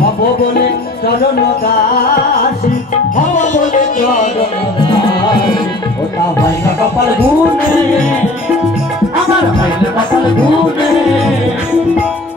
হব বলে চরণ দাসী, হব বলে চরণ দাসী। ওটা হয় না কপাল গুনে, আমার হয় না কপাল গুনে।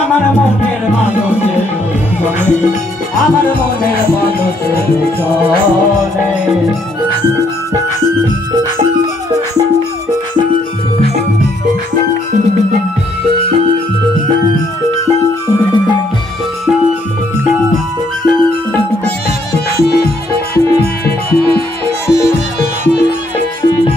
আমার মনের মানুষের চলে, আমার মনের মানুষের চলে।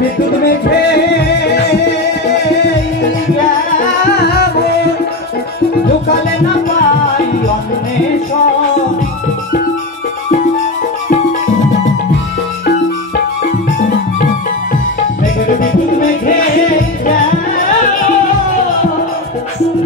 বিদ্যুৎ মেঘে ঢুকালে না পাই অন্বেষণ, বিদ্যুৎ মেঘে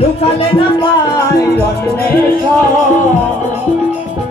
ঢুকালে না পাই অন্বেষণ।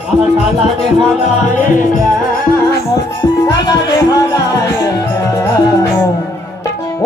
আমার কালা রে হারায় যেমন, কালা রে হারায় যেমন।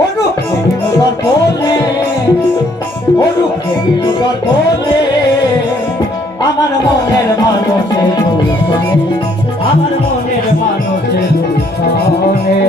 অনুপ বিনোদর বলে, অনুপ বিনোদর বলে। আমার মনের মানুষের দূষণে, আমার মনের মানুষের দূষণে।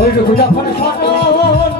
ওইটুকু যখন স্মরণ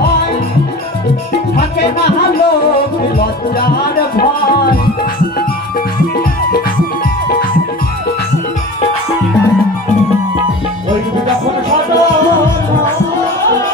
হয়, থাকে না লোক লজ্জার ভয়। ওইটুকু যখন স্মরণ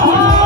হয়,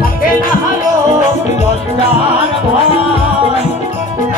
থাকে না লোক লজ্জার ভয়।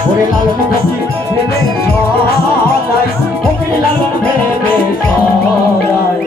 ওরে লালন বসি ভেবে সদাই, ফকির লালন ভেবে সদাই।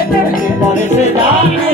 এতে বলে সে জানে,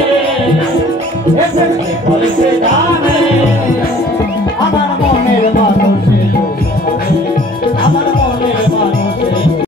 এতে বলে সে জানে।